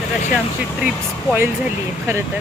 तर अशी आमची ट्रिप स्पॉइल झाली आहे खरं तर.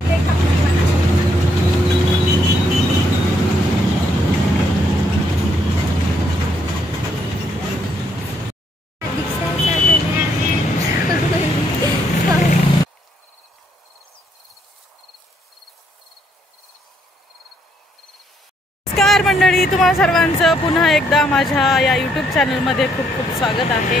नमस्कार मंडळी, तुम्हा सर्वांचं पुन्हा एकदा माझ्या या यूट्यूब चॅनलमध्ये खूप खूप स्वागत आहे.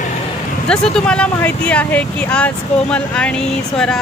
जसं तुम्हाला माहिती आहे की आज कोमल आणि स्वरा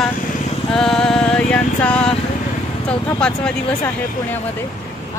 यांचा 4-5वा दिवस आहे पुण्यामध्ये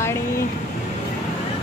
आणि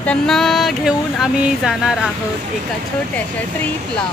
त्यांना घेऊन आम्ही जाणार आहोत एका छोट्याशा ट्रीपला.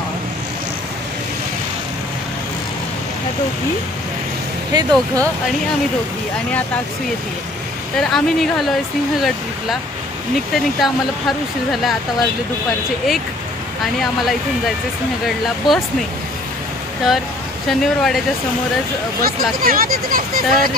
हे दोघं आणि आम्ही दोघी आणि आता अक्षू येते. तर आम्ही निघालो आहे सिंहगड ट्रिपला. निघता आम्हाला फार उशीर झाला. आता वाजले दुपारचे 1 आणि आम्हाला इथून जायचं सिंहगडला बसने. तर शनिवारवाड्याच्या समोरच बस लागते. तर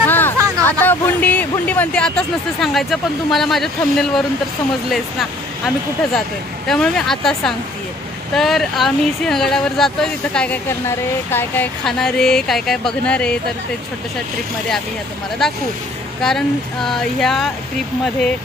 हां, आता भुंडी म्हणते आताच नसतं सांगायचं, पण तुम्हाला माझ्या थंबनेलवरून तर समजलेच ना आम्ही कुठं जातोय, त्यामुळे मी आता सांगते. तर आम्ही सिंहगडावर जातोय. तिथं काय काय करणार आहे, काय काय खाणार आहे, काय काय बघणार आहे, तर ते छोट्याशा ट्रिपमध्ये आम्ही ह्या तुम्हाला दाखवू. कारण ह्या ट्रिपमध्ये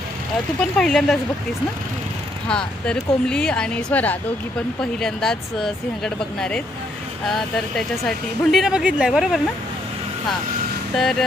तू पण पहिल्यांदाच बघतीस ना. हां, तर कोमली आणि स्वरा दोघी पण पहिल्यांदाच सिंहगड बघणार आहेत. तर त्याच्यासाठी भुंडीने बघितलं आहे बरोबर ना. हां, तर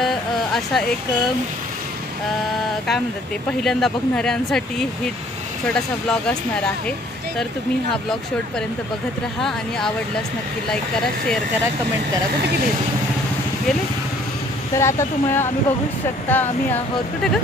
असा एक काय म्हणतात ते पहिल्यांदा बघणाऱ्यांसाठी ही छोटासा ब्लॉग असणार आहे. तर तुम्ही हा ब्लॉग शेवटपर्यंत बघत राहा आणि आवडल्यास नक्की लाईक करा, शेअर करा, कमेंट करा. कुठे गेले? तर आता तुम्हाला आम्ही बघू शकता. आम्ही आहोत कुठे ग,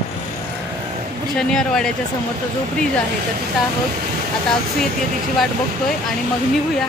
शनिवारवाड्याच्या समोरचा जो ब्रिज आहे तर तिथं आहोत. आता अक्षू येते, तिची वाट बघतोय आणि मग निघूया.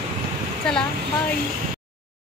चला बाय.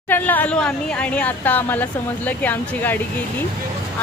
स्टँडला आलो आम्ही आणि आता आम्हाला समजलं की आमची गाडी गेली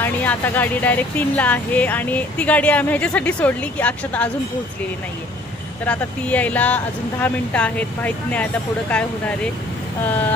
आणि आता गाडी डायरेक्ट 3ला आहे. आणि ती गाडी आम्ही ह्याच्यासाठी सोडली की अक्षता अजून पोहोचलेली नाही आहे. तर आता ती यायला अजून 10 मिनटं आहेत. माहीत नाही आता पुढं काय होणार आहे.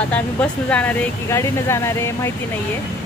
आता आम्ही बसनं जाणार आहे की गाडीनं जाणार आहे माहिती नाही आहे.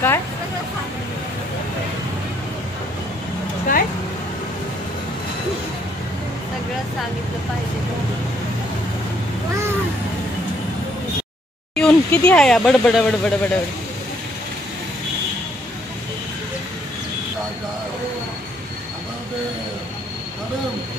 काय काय सगळं सांगितलं पाहिजे. येऊन किती आहे या बडबड बडबड बडबड.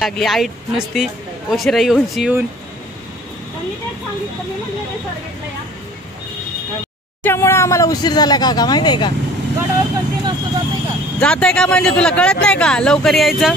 लागली आईट नुसती उशिरा येऊन त्यामुळे आम्हाला उशीर झाला का माहिती आहे का. जात आहे का म्हणजे तुला कळत नाही का लवकर यायचं.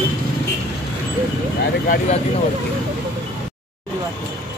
गाडी जाते ना वरती.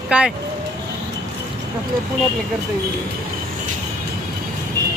काय पुण्यातले करते.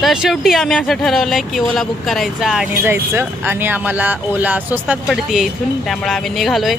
तर शेवटी आम्ही असं ठरवलंय की ओला बुक करायचा आणि जायचं. आणि आम्हाला ओला स्वस्तात पडते इथून, त्यामुळे आम्ही निघालोय.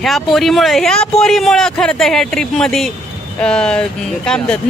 ह्या पोरीमुळं खरं तर ह्या ट्रिपमध्ये काय म्हणतात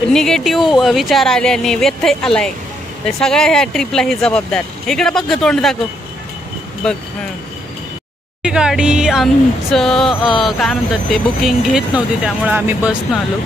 निगेटिव्ह विचार आल्याने व्यत्यय आलाय. तर सगळ्या ह्या ट्रिपला ही जबाबदार. इकडे बघ तोंड दाखव बघ. ही गाडी आमचं काय म्हणतात ते बुकिंग घेत नव्हती, त्यामुळे आम्ही बसनं आलो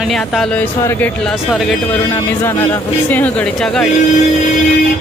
आणि आता आलोय स्वारगेटला. स्वारगेटवरून आम्ही जाणार आहोत सिंहगडच्या गाडी.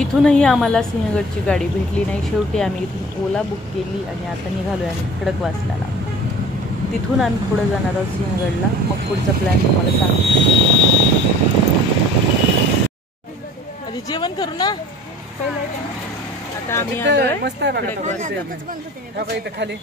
इथूनही आम्हाला सिंहगडची गाडी भेटली नाही. शेवटी आम्ही इथून ओला बुक केली आणि आता निघालोय आम्ही खडकवासल्याला. तिथून आम्ही पुढे जाणार आहोत सिंहगडला. मग पुढचा प्लॅन तुम्हाला सांगते. आधी जेवण करू ना. आता आम्ही मस्त आहे बघा इथं खाली.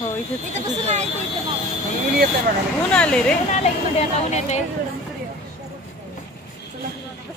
हो इथे ऊन येत आहे बघा. ऊन आले रे.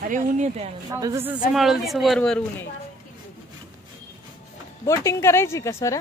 अरे ऊन येते आता. जसं जसं मावळलं तसं वर ऊन आहे. बोटिंग करायची का स्वरा.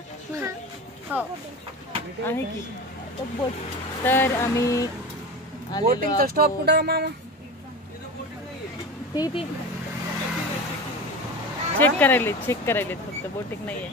आहे की बोट. तर आम्ही बोटिंगचा स्टॉप कुठं मामा. चेक करायलेत फक्त, बोटिंग नाहीये.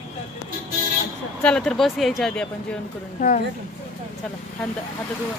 चला तर बस यायच्या आधी आपण जेवण करून घेऊ. चला हात धुवा.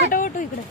कुठं उठू इकडे.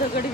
दगड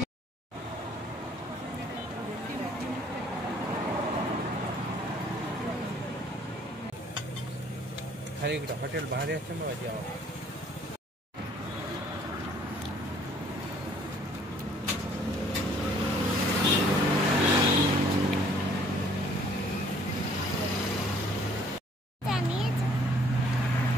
खाली इकडं हॉटेल भारी असते मग यावं.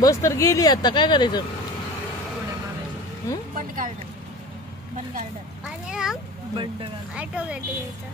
बस तर गेली आता काय करायचं. बंद गार्डन आणि बंद ऑटो घ्यायचं.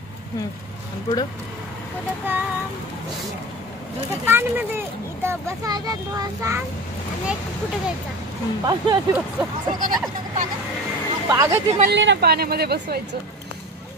पुढं पाण्यामध्ये इथं बसायचं थोडासा आणि एक कुठे घ्यायचा. पागती म्हणली ना पाण्यामध्ये बसवायचं.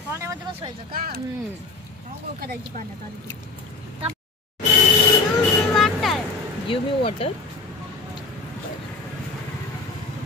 पाण्यामध्ये बसवायचं का आंघोळ करायची पाण्यात आधी. Give me water.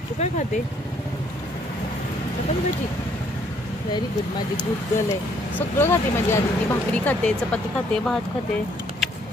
तू काय खाते. Very good. माझी गुड गर्ल आहे. सगळं खाते माझी आदिती. भाकरी खाते, चपाती खाते, भात खाते,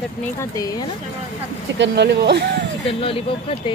चटणी खाते है ना. चिकन लॉलीपॉप खाते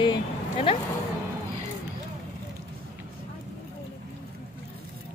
है ना.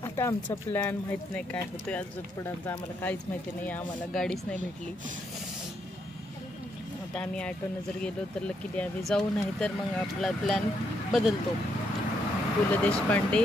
आता आमचा प्लॅन माहित नाही काय होतोय अजूनपर्यंत. आम्हाला काहीच माहिती नाही. आम्हाला गाडीच नाही भेटली. आता आम्ही ऑटोनं जर गेलो तर लकीली आम्ही जाऊ, नाही तर मग आपला प्लॅन बदलतो. पु ल देशपांडे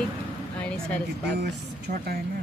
आणि सारसबाग. छोटा आहे ना.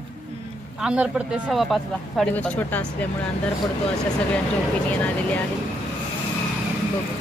अंधार पडते 5:15ला. दिवस छोटा असल्यामुळे अंधार पडतो अशा सगळ्यांचे ओपिनियन आलेले आहेत. बघू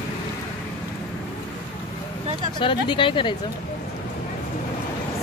सर दीदी काय करायचं.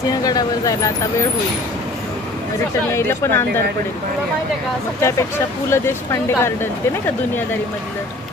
सिंहगडावर जायला आता वेळ होईल. रिटर्न यायला पण अंधार पडेल. त्यापेक्षा पु ल देशपांडे गार्डन ते नाही का दुनियादारी मधलं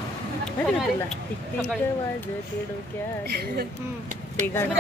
तुला वाजते डोक्यात ते गाणं.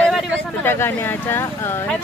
त्या गाण्याच्या आहे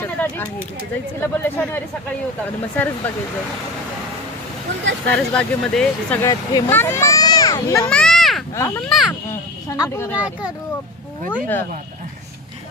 तिथे जायचं. बोलले शनिवारी सकाळी होता. मग सारसबागेत जाऊ. सारसबागेमध्ये सगळ्यात फेमस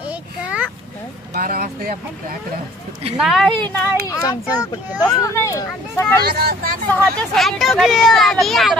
एक 12 वाजता या. 11 वाजता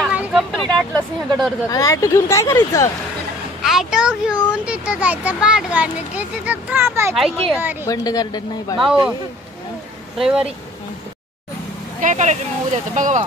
नाही कंप्लीट आटलं सिंहगडावर जातो. ऑटो घेऊन काय करायचं. ऑटो घेऊन तिथं जायचं बाडगाडीने. तिथं थांबायचं. बंड गार्डन नाही रविवारी काय करायचं मग उद्याचं बघा.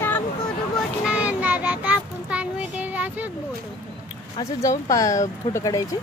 काम करू बोट नाही येणार. आता आपण पाणी वगैरे असंच बोलू. असंच जाऊन फोटो काढायचे.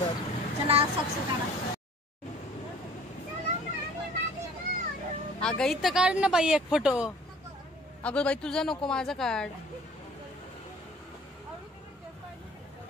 बरं चला सॉक्स काढा. अगं इथं काढ ना बाई एक फोटो. अगं बाई तुझा नको माझा काढ.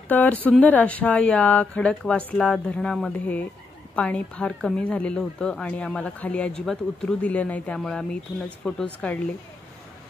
तर सुंदर अशा या खडकवासला धरणामध्ये पाणी फार कमी झालेलं होतं आणि आम्हाला खाली अजिबात उतरू दिलं नाही. त्यामुळे आम्ही इथूनच फोटोज काढले.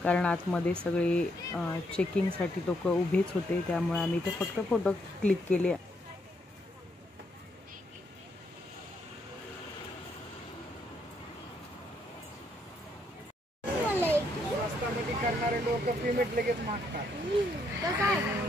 कारण आतमध्ये सगळे चेकिंगसाठी लोक उभेच होते. त्यामुळे आम्ही इथे फक्त फोटो क्लिक केले.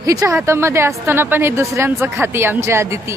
हिच्या हातामध्ये असताना पण हे दुसऱ्यांचं खाती आमची आदिती.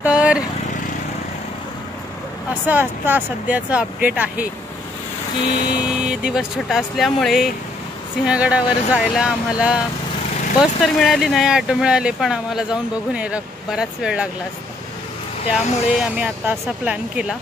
तर असं आता सध्याचं अपडेट आहे की दिवस छोटा असल्यामुळे सिंहगडावर जायला आम्हाला बस तर मिळाली नाही, ऑटो मिळाले, पण आम्हाला जाऊन बघून यायला बराच वेळ लागला असता. त्यामुळे आम्ही आता असा प्लॅन केला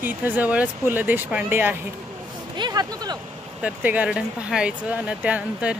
की इथं जवळच पु ल देशपांडे आहे तर ते गार्डन पाहायचं आणि त्यानंतर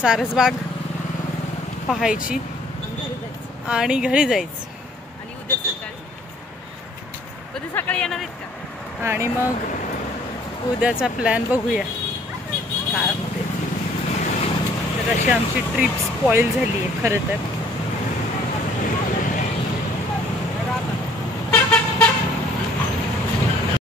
सारसबाग पाहायची आणि घरी जायचं. आणि उद्या सकाळी येणार आहेत का. आणि मग उद्याचा प्लॅन बघूया काय होते. तर अशी आमची ट्रिप स्पॉइल झाली आहे खरं तर.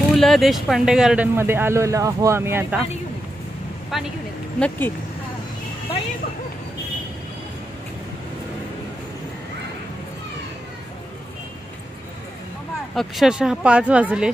पु ल देशपांडे गार्डन मध्ये आलेलो आहो आम्ही आता. पाणी घेऊन येतो नक्की. अक्षरशः 5 वाजले.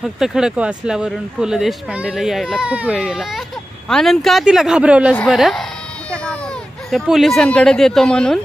फक्त खडकवासल्यावरून पु ल देशपांडेला यायला खूप वेळ गेला. आनंद का तिला घाबरवलंस बरं. ते पोलिसांकडे देतो म्हणून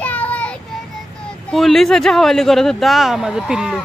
पोलिसाच्या हवाली करत होता माझं पिल्लू.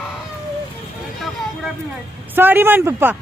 सॉरी मान पप्पा.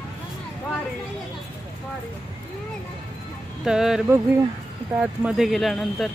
तर बघूया आता आतमध्ये गेल्यानंतर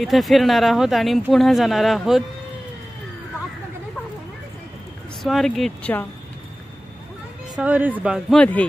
इथे फिरणार आहोत आणि पुन्हा जाणार आहोत स्वारगेटच्या सारसबाग मध्ये.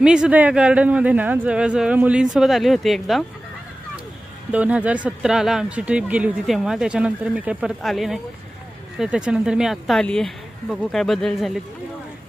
मी सुद्धा या गार्डन मध्ये ना जवळजवळ मुलींसोबत आली होती एकदा. 2017ला आमची ट्रिप गेली होती तेव्हा. त्याच्यानंतर मी काही परत आले नाही. तर त्याच्यानंतर मी आत्ता आली आहे. बघू काय बदल झालेत.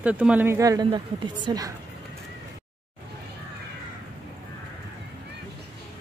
तर तुम्हाला मी गार्डन दाखवते. चला.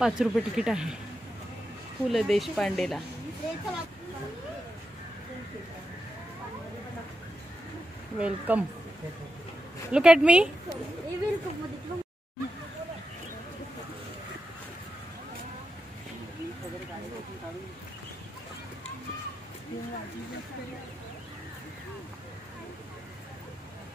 5 रुपये तिकीट आहे पु ल देशपांडेला. वेलकम. Look at me.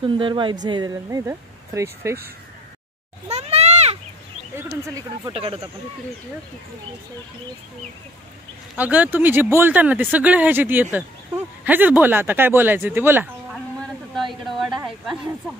सुंदर वाईब्स आहे त्याला ना इथं. Fresh fresh. इकडून चल, इकडून फोटो काढत आपण. अगं तुम्ही जे बोलता ना ते सगळं ह्याच्यात येतं. ह्याच्यात बोला. आता काय बोलायचं ते बोला. आम्ही म्हणत होतो इकडं वाडा आहे पाण्याचा,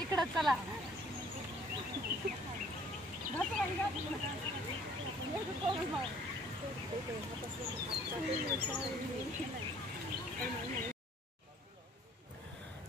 इकडं चला.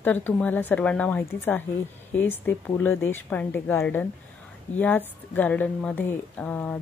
तर तुम्हाला सर्वांना माहितीच आहे हेच ते पु ल देशपांडे गार्डन. याच गार्डनमध्ये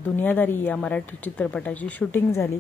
दुनियादारी या मराठी चित्रपटाची शूटिंग झाली.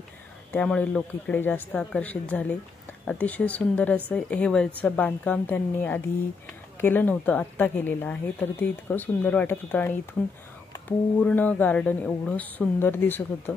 त्यामुळे लोक इकडे जास्त आकर्षित झाले. अतिशय सुंदर असं हे वरचं बांधकाम त्यांनी आधी केलं नव्हतं, आत्ता केलेलं आहे. तर ते इतकं सुंदर वाटत होतं आणि इथून पूर्ण गार्डन एवढं सुंदर दिसत होतं.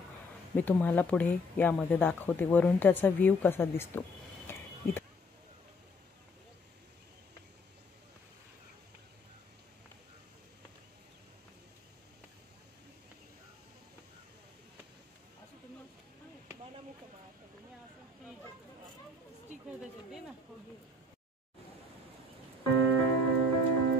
मी तुम्हाला पुढे यामध्ये दाखवते वरून त्याचा व्ह्यू कसा दिसतो.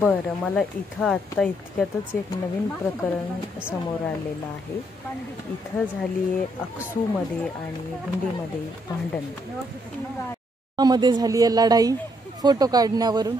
बरं, मला इथं आत्ता इतक्यातच एक नवीन प्रकरण समोर आलेलं आहे. इथं झाली आहे अकसूमध्ये आणि भुंडीमध्ये भांडण. मध्ये झाली आहे लढाई फोटो काढण्यावरून.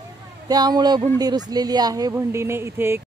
त्यामुळे भुंडी रुसलेली आहे. भुंडीने इथे एक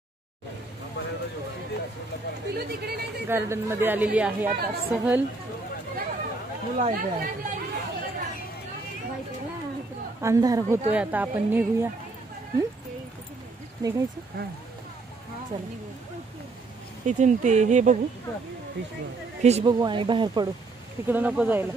गार्डन मध्ये आलेली आहे आता सहल. अंधार होतोय आता. आपण निघूया. निघायचं. चला इथून ते हे बघू, फिश बघू आणि बाहेर पडू. तिकडं नको जायला.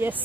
येस.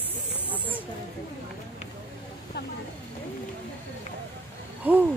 हो.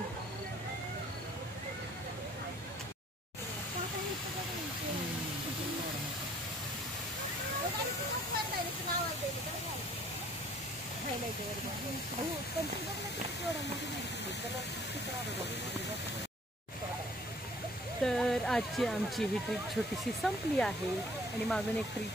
तर आजची आमची ही ट्रिप छोटीशी संपली आहे आणि मागून एक ट्रिप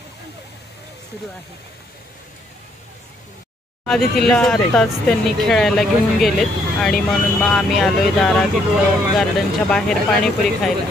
सुरू आहे. आदितीला आत्ताच त्यांनी खेळायला घेऊन गेलेत आणि म्हणून मग आम्ही आलोय दारात इथं गार्डनच्या बाहेर पाणीपुरी खायला.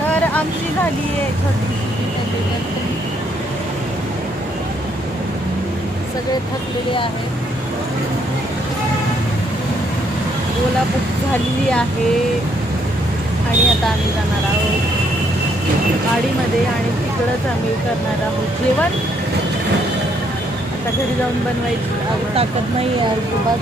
तर आमची झाली आहे छोटीशी. सगळे थकलेले आहेत. ओला बुक झालेली आहे आणि आता आम्ही जाणार आहोत गाडीमध्ये आणि तिकडंच आम्ही करणार आहोत जेवण. आता घरी जाऊन बनवायची ताकद नाही आहे अजिबात.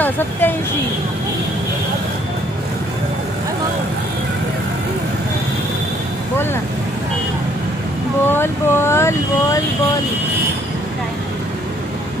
जास्त 87. बोल ना, बोल बोल बोल बोल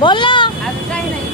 बोल ना. काही नाही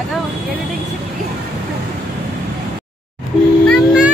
अगं एडिटिंग शिकली. मम्मा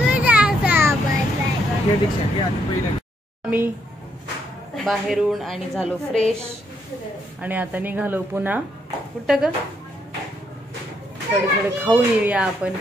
तुझा सोबत आम्ही बाहेरून आणि झालो फ्रेश आणि आता निघालो पुन्हा कुठं ग. थोडे थोडे खाऊन येऊया आपण.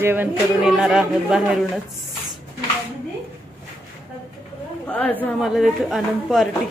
जेवण करून येणार आहोत बाहेरूनच. आज आम्हाला देतो आनंद पार्टी.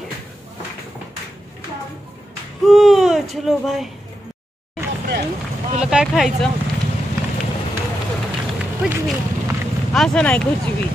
चलो बाय. तुला काय खायचं? कुछ भी. असं नाही कुछ भी.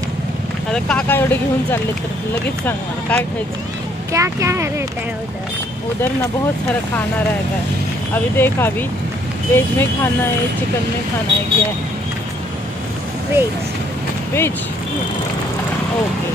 आता काका एवढे घेऊन चालले तर लगेच सांग मला काय खायचं. क्या क्या है रहता है उधर? उधर ना बहुत सारा खाना रहता है. अभी देख अभी वेज में खाना है, चिकन में खाना है, क्या है? वेज. वेज. ओके.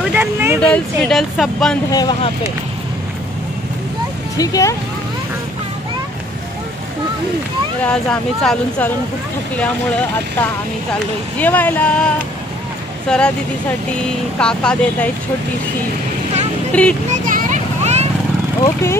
उधर नहीं नूडल्स विडल्स सब बंद है वहाँ पे. ठीक आहे. तर आज आम्ही चालून चालून खूप थकल्यामुळं आता आम्ही चाललोय जेवायला. सरा दीदीसाठी काका देत आहेत छोटीशी ट्रीट. ओके.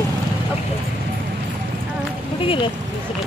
कुठे गेले दुसरे?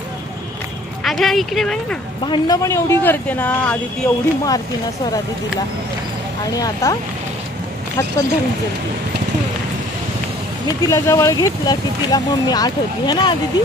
अगं इकडे बघ ना. भांडणं पण एवढी करते ना आदिती, एवढी मारते ना स्वरा दीदीला. आणि आता हात पण धरून चलते. मी तिला जवळ घेतलं की तिला मम्मी आठवती है ना आदिती.